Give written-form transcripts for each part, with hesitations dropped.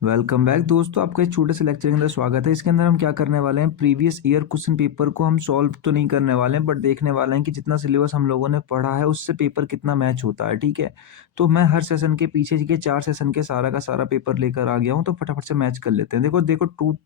Welcome back दोस्तों, आपका इस छोटे से लेक्चर के अंदर स्वागत है। इसके अंदर हम क्या करने वाले हैं, प्रीवियस ईयर क्वेश्चन पेपर को हम सॉल्व तो नहीं करने वाले हैं, बट देखने वाले हैं कि जितना सिलेबस हम लोगों ने पढ़ा है उससे पेपर कितना मैच होता है। ठीक है, तो मैं हर सेशन के पीछे के 4 सेशन के सारा का सारा पेपर लेकर आ गया हूँ, तो फटाफट से मैच कर लेते हैं। देखो देखो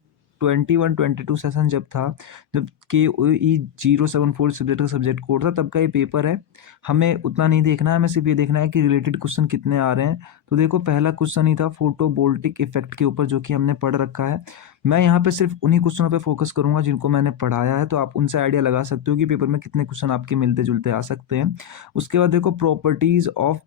21-22 सेशन जब था, जब के ई 074 सब्जेक्ट का सब्जेक्ट कोड था, तब का ये पेपर है। हमें उतना नहीं देखना है, हमें सिर्फ ये देखना है कि रिलेटेड क्वेश्चन कितने आ रहे हैं। तो देखो पहला क्वेश्चन ही था फोटोवोल्टिक इफेक्ट के ऊपर, जो कि हमने पढ़ रखा है। मैं यहाँ पे सिर्फ उन्हीं क्वेश्चनों पे फोकस करूंगा जिनको मैंने पढ़ाया है, तो आप उनसे आइडिया लगा सकते हो कि पेपर में कितने क्वेश्चन आपके मिलते जुलते आ सकते हैं। उसके बाद देखो properties of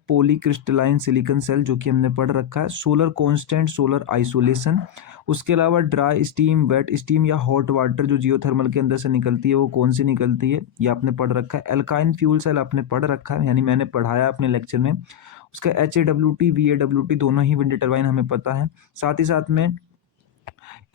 polycrystalline silicon cell, जो कि हमने पढ़ रखा है। Solar constant, solar isolation. उसके अलावा ड्राई स्टीम, वेट स्टीम या हॉट वाटर जो जियोथर्मल के अंदर से निकलती है, वो कौन सी निकलती है, ये आपने पढ़ रखा है। एल्काइन फ्यूल सेल आपने पढ़ रखा है, यानी मैंने पढ़ाया अपने लेक्चर में। उसका HAWT VAWT दोनों ही विंड टरबाइन हमें पता है। साथ ही साथ में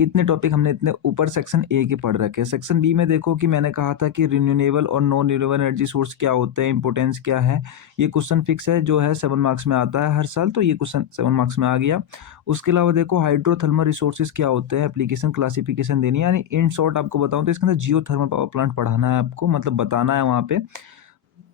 इतने टॉपिक हमने इतने ऊपर सेक्शन ए के पढ़ रखे हैं। सेक्शन बी में देखो कि मैंने कहा था कि रिन्यूएबल और नॉन रिन्यूएबल एनर्जी सोर्स क्या होते हैं, इंपोर्टेंस क्या है। ये क्वेश्चन फिक्स है, जो है 7 मार्क्स में आता है हर साल, तो ये क्वेश्चन 7 मार्क्स में आ गया। उसके अलावा देखो हाइड्रोथर्मल रिसोर्सेज क्या होते हैं, एप्लीकेशन क्लासिफिकेशन देनी है, यानी इन शॉर्ट आपको बताऊं तो इसके अंदर जियोथर्मल पावर प्लांट पढ़ाना है आपको, मतलब बताना है वहाँ पे।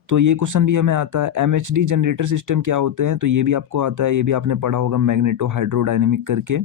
तो ये क्वेश्चन भी हमें आता है। MHD जनरेटर सिस्टम क्या होते हैं, तो ये भी आपको आता है, ये भी आपने पढ़ा होगा मैग्नेटो हाइड्रोडायनेमिक करके।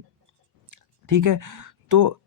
ठीक है, तो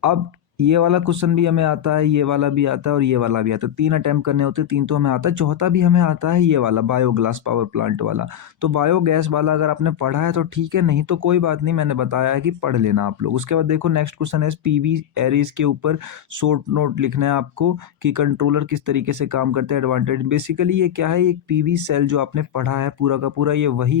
अब ये वाला क्वेश्चन भी हमें आता है, ये वाला भी आता है और ये वाला भी आता है। 3 अटेम्प्ट करने होते हैं, 3 तो हमें आता है, चौथा भी हमें आता है ये वाला बायोगैस पावर प्लांट वाला। तो बायोगैस वाला अगर आपने पढ़ा है तो ठीक है, नहीं तो कोई बात नहीं, मैंने बताया है कि पढ़ लेना आप लोग। उसके बाद देखो नेक्स्ट क्वेश्चन है पीवी एरेज के ऊपर शॉर्ट नोट लिखना है आपको कि कंट्रोलर किस तरीके से काम करते हैं, एडवांटेज। बेसिकली ये क्या है, एक पीवी सेल जो आपने पढ़ा है पूरा का पूरा, ये वही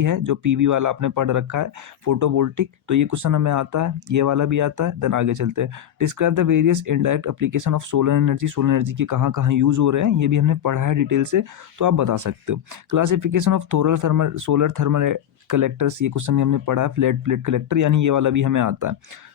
है जो पीवी वाला आपने पढ़ रखा है, फोटोवोल्टिक। तो ये क्वेश्चन हमें आता है, ये वाला भी आता है। देन आगे चलते हैं। Describe the various indirect application of solar energy, solar energy के कहाँ कहाँ यूज हो रहे हैं, ये भी हमने पढ़ा है डिटेल से, तो आप बता सकते हो। क्लासिफिकेशन ऑफ थोरल थर्मल सोलर थर्मल कलेक्टर्स, ये क्वेश्चन भी हमने पढ़ा है। फ्लैट प्लेट कलेक्टर, यानी ये वाला भी हमें आता है।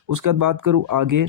उसके बाद बात करूँ आगे,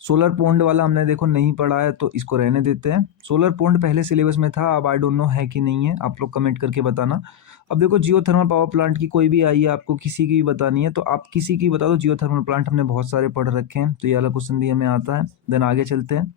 सोलर पॉन्ड वाला हमने देखो नहीं पढ़ा है, तो इसको रहने देते हैं। सोलर पॉन्ड पहले सिलेबस में था, अब आई डोंट नो है कि नहीं है, आप लोग कमेंट करके बताना। अब देखो जियोथर्मल पावर प्लांट की कोई भी आई है, आपको किसी की भी बतानी है तो आप किसी की बता दो। जियोथर्मल प्लांट हमने बहुत सारे पढ़ रखे हैं, तो ये वाला क्वेश्चन भी हमें आता है। देन आगे चलते हैं।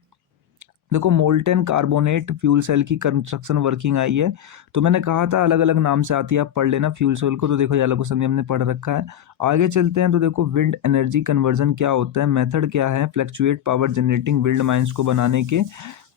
देखो मोल्टेन कार्बोनेट फ्यूल सेल की कंस्ट्रक्शन वर्किंग आई है, तो मैंने कहा था अलग अलग नाम से आती है, आप पढ़ लेना फ्यूल सेल को। तो देखो ये वाला क्वेश्चन भी हमने पढ़ रखा है। आगे चलते हैं, तो देखो विंड एनर्जी कन्वर्जन क्या होता है, मेथड क्या है fluctuate power generating wind mines को बनाने के।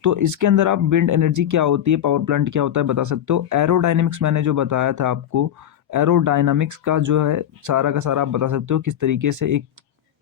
तो इसके अंदर आप विंड एनर्जी क्या होती है, पावर प्लांट क्या होता है बता सकते हो। एरोडायनेमिक्स मैंने जो बताया था आपको, एरोडायनामिक्स का जो है सारा का सारा आप बता सकते हो किस तरीके से एक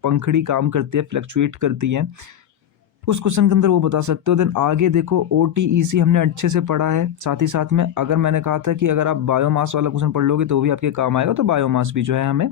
पंखड़ी काम करती है, फ्लक्चुएट करती है, उस क्वेश्चन के अंदर वो बता सकते हो। देन आगे देखो OTEC हमने अच्छे से पढ़ा है। साथ ही साथ में अगर मैंने कहा था कि अगर आप बायोमास वाला क्वेश्चन पढ़ लोगे तो भी आपके काम आएगा, तो बायोमास भी जो है हमें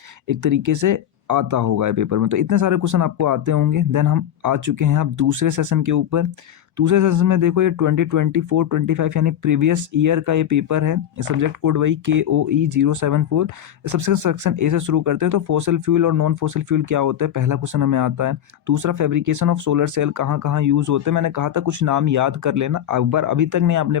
एक तरीके से आता होगा पेपर में। तो इतने सारे क्वेश्चन आपको आते होंगे। देन हम आ चुके हैं अब दूसरे सेशन के ऊपर। दूसरे सेशन में देखो ये 2024-25 यानी प्रीवियस ईयर का ये पेपर है। सब्जेक्ट कोड वही KOE 074। सबसे सेक्शन ए से शुरू करते हैं। तो फॉसिल फ्यूल और नॉन फॉसिल फ्यूल क्या होता है, पहला क्वेश्चन हमें आता है। दूसरा फैब्रिकेशन ऑफ सोलर सेल कहाँ कहाँ यूज होते हैं, मैंने कहा था कुछ नाम याद कर लेना, एक बार अभी तक नहीं आपने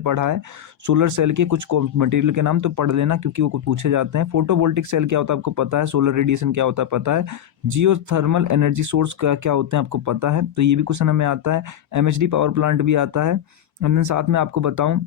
पढ़ा है सोलर सेल के कुछ मटेरियल के नाम, तो पढ़ लेना क्योंकि वो पूछे जाते हैं। फोटोवोल्टिक सेल क्या होता है आपको पता है, सोलर रेडिएशन क्या होता है पता है, जियोथर्मल एनर्जी सोर्स क्या क्या होते हैं आपको पता है, तो ये भी क्वेश्चन हमें आता है। MHD पावर प्लांट भी आता है। और साथ में आपको बताऊं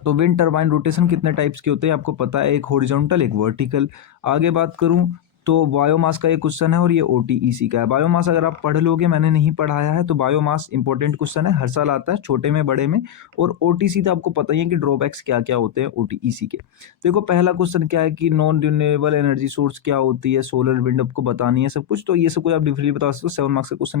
तो विंड टरबाइन रोटेशन कितने टाइप्स के होते हैं आपको पता है, एक हॉरिजॉन्टल एक वर्टिकल। आगे बात करूं तो बायोमास का ये क्वेश्चन है और ये OTEC का है। बायोमास अगर आप पढ़ लोगे, मैंने नहीं पढ़ाया है, तो बायोमास इंपॉर्टेंट क्वेश्चन है, हर साल आता है छोटे में बड़े में। और OTC तो आपको पता ही है कि ड्रॉबैक्स क्या क्या होते हैं OTEC के। देखो पहला क्वेश्चन क्या है कि नॉन रिन्यूएबल एनर्जी सोर्स क्या होती है, सोलर विंड आपको बतानी है सब कुछ, तो ये सब कुछ आप डिफरेंटली बता सकते हो। 7 मार्क्स का क्वेश्चन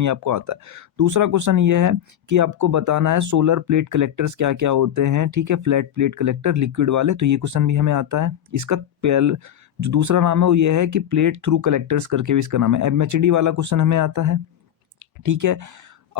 ये आपको आता है। दूसरा क्वेश्चन ये है कि आपको बताना है सोलर प्लेट कलेक्टर्स क्या क्या होते हैं, ठीक है, फ्लैट प्लेट कलेक्टर लिक्विड वाले, तो ये क्वेश्चन भी हमें आता है। इसका पहल जो दूसरा नाम है वो ये है कि प्लेट थ्रू कलेक्टर्स करके भी इसका नाम है। MHD वाला क्वेश्चन हमें आता है, ठीक है।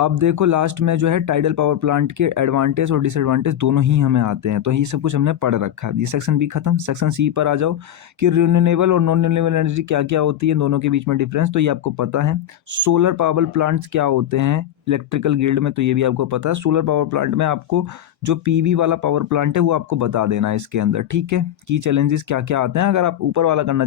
अब देखो लास्ट में जो है टाइडल पावर प्लांट के एडवांटेज और डिसएडवांटेज दोनों ही हमें आते हैं, तो ये सब कुछ हमने पढ़ रखा है। ये सेक्शन बी खत्म। सेक्शन सी पर आ जाओ कि रिन्यूएबल और नॉन रिन्यूएबल एनर्जी क्या क्या होती है, दोनों के बीच में डिफरेंस, तो ये आपको पता है। सोलर पावर प्लांट्स क्या होते हैं इलेक्ट्रिकल ग्रिड में, तो ये भी आपको पता है। सोलर पावर प्लांट में आपको जो पीवी वाला पावर प्लांट है वो आपको बता देना है इसके अंदर, ठीक है। की चैलेंजेस क्या क्या आते हैं, अगर आप ऊपर वाला करना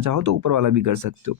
चाहो तो ऊपर वाला भी कर सकते हो।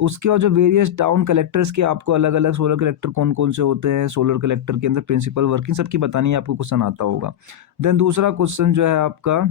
उसके बाद जो वेरियस डाउन कलेक्टर्स के आपको अलग अलग सोलर कलेक्टर कौन कौन से होते हैं, सोलर कलेक्टर के अंदर प्रिंसिपल वर्किंग सबकी बतानी है आपको, क्वेश्चन आता होगा। देन दूसरा क्वेश्चन जो है आपका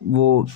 वो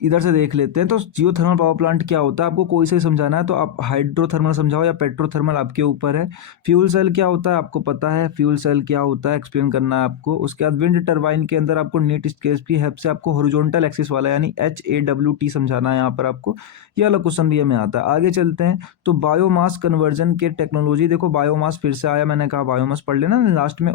इधर से देख लेते हैं। तो जियोथर्मल पावर प्लांट क्या होता है, आपको कोई से समझाना है तो आप हाइड्रोथर्मल समझाओ या पेट्रोथर्मल, आपके ऊपर है। फ्यूल सेल क्या होता है आपको पता है, फ्यूल सेल क्या होता है एक्सप्लेन करना है आपको। उसके बाद विंड टरबाइन के अंदर आपको नीट स्केल की हेल्प से आपको हॉरिजॉन्टल एक्सिस वाला यानी HAWT समझाना है यहाँ पर आपको। ये वाला क्वेश्चन भी हमें आता है। आगे चलते हैं तो बायोमास कन्वर्जन के टेक्नोलॉजी, देखो बायोमास फिर से आया, मैंने कहा बायोमास पढ़ लेना। लास्ट में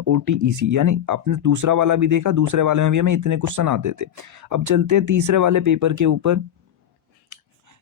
OTEC यानी आपने दूसरा वाला भी देखा, दूसरे वाले में भी हमें इतने क्वेश्चन आते थे। अब चलते हैं तीसरे वाले पेपर के ऊपर,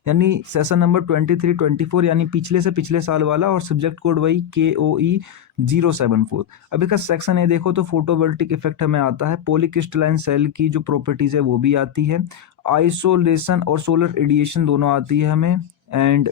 यानी सेशन नंबर 23 24 यानी पिछले से पिछले साल वाला, और सब्जेक्ट कोड वही KOE 074। अब इसका सेक्शन ए देखो तो फोटोवोल्टिक इफेक्ट हमें आता है, पॉलीक्रिस्टलाइन सेल की जो प्रॉपर्टीज है वो भी आती है, आइसोलेशन और सोलर रेडिएशन दोनों आती है हमें, एंड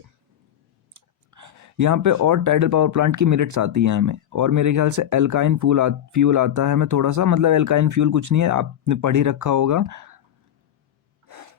यहाँ पे और टाइडल पावर प्लांट की मेरिट्स आती हैं हमें। और मेरे ख्याल से एल्काइन फ्यूल आता है हमें थोड़ा सा, मतलब एल्काइन फ्यूल कुछ नहीं है, आपने पढ़ ही रखा होगा।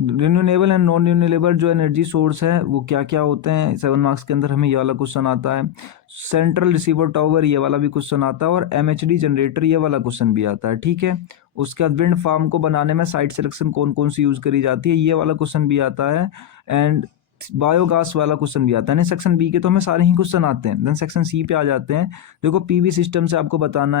रिन्यूएबल एंड नॉन रिन्यूएबल जो एनर्जी सोर्स है वो क्या क्या होते हैं, 7 मार्क्स के अंदर हमें ये वाला क्वेश्चन आता है। सेंट्रल रिसीवर टावर ये वाला भी क्वेश्चन आता है, और MHD जनरेटर ये वाला क्वेश्चन भी आता है, ठीक है। उसके बाद विंड फार्म को बनाने में साइट सिलेक्शन कौन कौन सी यूज करी जाती है, ये वाला क्वेश्चन भी आता है। एंड बायोगैस वाला क्वेश्चन भी आता है। सेक्शन बी के तो हमें सारे ही क्वेश्चन आते हैं। देन सेक्शन सी पे आ जाते हैं। देखो पीवी सिस्टम से आपको बताना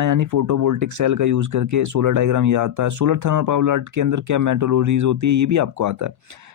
है, यानी फोटोवोल्टिक सेल का यूज करके सोलर डायग्राम ये आता है। सोलर थर्मल पावर प्लांट के अंदर क्या मेट्रोलॉजीज होती है ये भी आपको आता है।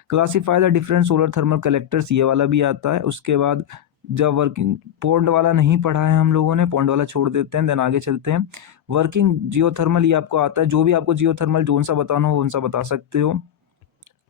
Classify the different solar thermal collectors ये वाला भी आता है। उसके बाद जब वर्किंग पॉन्ड वाला नहीं पढ़ा है हम लोगों ने, पॉन्ड वाला छोड़ देते हैं। देन आगे चलते हैं, वर्किंग जियोथर्मल ये आपको आता है। जो भी आपको जियोथर्मल जोन सा बताना हो उनसा बता सकते हो।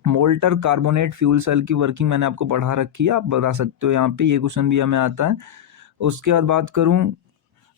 मोल्टर कार्बोनेट फ्यूल सेल की वर्किंग मैंने आपको पढ़ा रखी है, आप बता सकते हो यहाँ पे, ये क्वेश्चन भी हमें आता है। उसके बाद बात करूँ,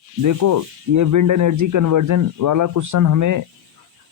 देखो ये विंड एनर्जी कन्वर्जन वाला क्वेश्चन हमें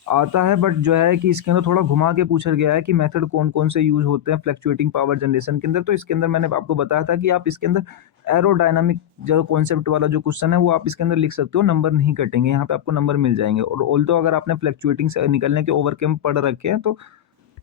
आता है, बट जो है कि इसके अंदर थोड़ा घुमा के पूछा गया है कि मेथड कौन कौन से यूज होते हैं फ्लक्चुएटिंग पावर जनरेशन के अंदर। तो इसके अंदर मैंने आपको बताया था कि आप इसके अंदर एरोडायनामिक जो कॉन्सेप्ट वाला जो क्वेश्चन है वो आप इसके अंदर लिख सकते हो, नंबर नहीं कटेंगे, यहाँ पे आपको नंबर मिल जाएंगे। और ऑल्दो अगर आपने फ्लक्चुएटिंग से निकलने के ओवरकम पढ़ रखे हैं तो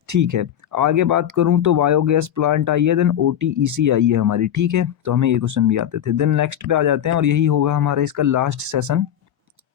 ठीक है। आगे बात करूं तो बायोगैस प्लांट आई है, देन OTEC आई है हमारी, ठीक है। तो हमें ये क्वेश्चन भी आते थे। देन नेक्स्ट पे आ जाते हैं, और यही होगा हमारा इसका लास्ट सेशन,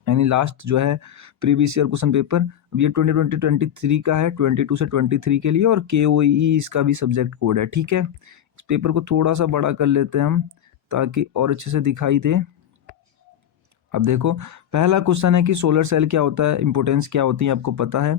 यानी लास्ट जो है प्रीवियस ईयर क्वेश्चन पेपर। अब ये 2020-23 का है, 22 से 23 के लिए, और KOE इसका भी सब्जेक्ट कोड है, ठीक है। इस पेपर को थोड़ा सा बड़ा कर लेते हैं हम ताकि और अच्छे से दिखाई दे। अब देखो पहला क्वेश्चन है कि सोलर सेल क्या होता है, इंपोर्टेंस क्या होती है आपको पता है।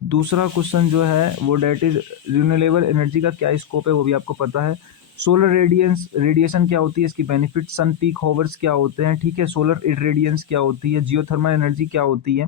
दूसरा क्वेश्चन जो है वो डेट इज रिन्यूएबल एनर्जी का क्या स्कोप है वो भी आपको पता है। सोलर रेडिएशन क्या होती है, इसकी बेनिफिट, सन पीक हॉवर्स क्या होते हैं, ठीक है। सोलर इरेडियंस क्या होती है, जियोथर्मल एनर्जी क्या होती है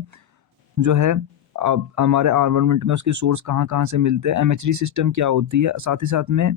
जो है, अब हमारे एनवायरनमेंट में उसके सोर्स कहाँ कहाँ से मिलते हैं, MHD सिस्टम क्या होती है, साथ ही साथ में।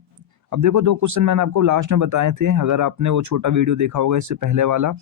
अब देखो 2 क्वेश्चन मैंने आपको लास्ट में बताए थे, अगर आपने वो छोटा वीडियो देखा होगा इससे पहले वाला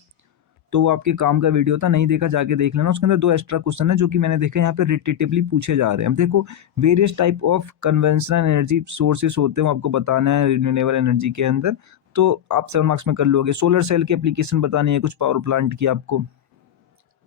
तो वो आपके काम का वीडियो था, नहीं देखा जाके देख लेना। उसके अंदर 2 एक्स्ट्रा क्वेश्चन है जो कि मैंने देखा यहाँ पे रिपीटेटिवली पूछे जा रहे हैं। अब देखो various type of conventional energy sources होते हैं, वो आपको बताना है रिन्यूएबल एनर्जी के अंदर, तो आप 7 मार्क्स में कर लोगे। सोलर सेल की एप्लीकेशन बतानी है कुछ पावर प्लांट की आपको,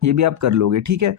ये भी आप कर लोगे, ठीक है।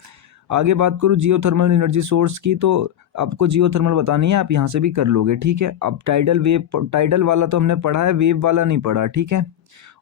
आगे बात करूँ जियोथर्मल एनर्जी सोर्स की, तो आपको जियोथर्मल बतानी है, आप यहाँ से भी कर लोगे, ठीक है। अब टाइडल वाला तो हमने पढ़ा है, वेव वाला नहीं पढ़ा, ठीक है।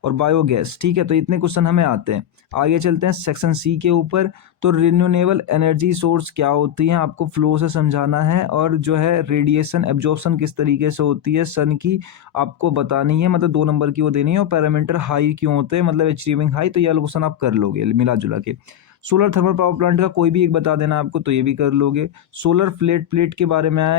और बायोगैस, ठीक है। तो इतने क्वेश्चन हमें आते हैं। आगे चलते हैं सेक्शन सी के ऊपर। तो रिन्यूएबल एनर्जी सोर्स क्या होती है आपको फ्लो से समझाना है, और जो है रेडिएशन एब्जॉर्प्शन किस तरीके से होती है सन की आपको बतानी है, मतलब 2 नंबर की वो देनी है। और पैरामीटर हाई क्यों होते हैं, मतलब अचीविंग हाई, तो ये क्वेश्चन आप कर लोगे मिला जुला के। सोलर थर्मल पावर प्लांट का कोई भी एक बता देना आपको, तो ये भी कर लोगे। सोलर प्लेट के बारे में आया,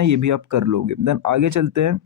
ये भी आप कर लोगे। देन आगे चलते हैं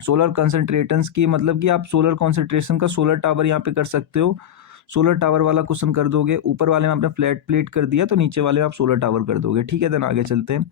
सोलर कंसंट्रेटर्स की, मतलब कि आप सोलर कंसंट्रेशन का सोलर टावर यहाँ पे कर सकते हो। सोलर टावर वाला क्वेश्चन कर दोगे, ऊपर वाले में आपने फ्लैट प्लेट कर दिया तो नीचे वाले में आप सोलर टावर कर दोगे, ठीक है। देन आगे चलते हैं,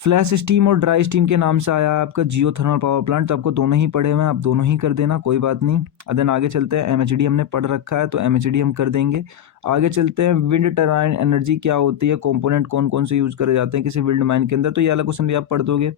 फ्लैश स्टीम और ड्राई स्टीम के नाम से आया है आपका जियो थर्मल पावर प्लांट, तो आपको दोनों ही पढ़े हुए हैं, आप दोनों ही कर देना, कोई बात नहीं। देन आगे चलते हैं, एमएचडी हमने पढ़ रखा है तो एमएचडी हम कर देंगे। आगे चलते हैं, विंड टर्बाइन एनर्जी क्या होती है, कंपोनेंट कौन कौन से यूज करे जाते हैं किसी विंड माइन के अंदर, तो ये वाला क्वेश्चन भी आप पढ़ दोगे।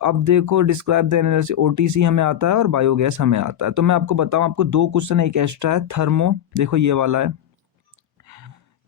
अब देखो, डिस्क्राइब द एनर्जी, ओटीसी हमें आता है और बायोगैस हमें आता है। तो मैं आपको बताऊं, आपको दो क्वेश्चन एक एक्स्ट्रा है, थर्मो, देखो ये वाला है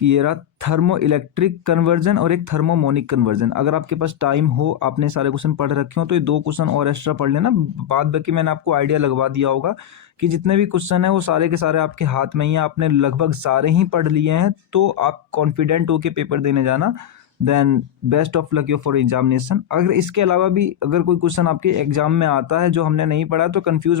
कि ये रहा थर्मो इलेक्ट्रिक कन्वर्जन और एक थर्मोमोनिक कन्वर्जन। अगर आपके पास टाइम हो, आपने सारे क्वेश्चन पढ़ रखे हो, तो ये दो क्वेश्चन और एक्स्ट्रा पढ़ लेना। बाद बाकी मैंने आपको आइडिया लगवा दिया होगा कि जितने भी क्वेश्चन है वो सारे के सारे आपके हाथ में ही है, आपने लगभग सारे ही पढ़ लिए हैं, तो आप कॉन्फिडेंट होके पेपर देने जाना। Then best of luck you for examination. अगर इसके अलावा भी अगर कोई क्वेश्चन आपके एग्जाम में आता है जो हमने नहीं पढ़ा, तो कंफ्यूज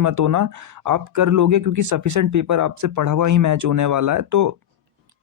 मत होना, आप कर लोगे, क्योंकि सफिशिएंट पेपर आपसे पढ़ा हुआ ही मैच होने वाला है। तो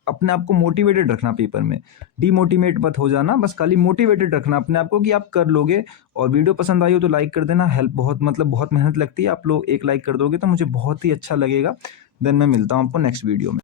अपने आप को मोटिवेटेड रखना पेपर में, डीमोटिवेट मत हो जाना, बस खाली मोटिवेटेड रखना अपने आप को कि आप कर लोगे। और वीडियो पसंद आई हो तो लाइक कर देना, हेल्प बहुत मतलब बहुत मेहनत लगती है, आप लोग एक लाइक कर दोगे तो मुझे बहुत ही अच्छा लगेगा। देन मैं मिलता हूँ आपको नेक्स्ट वीडियो में।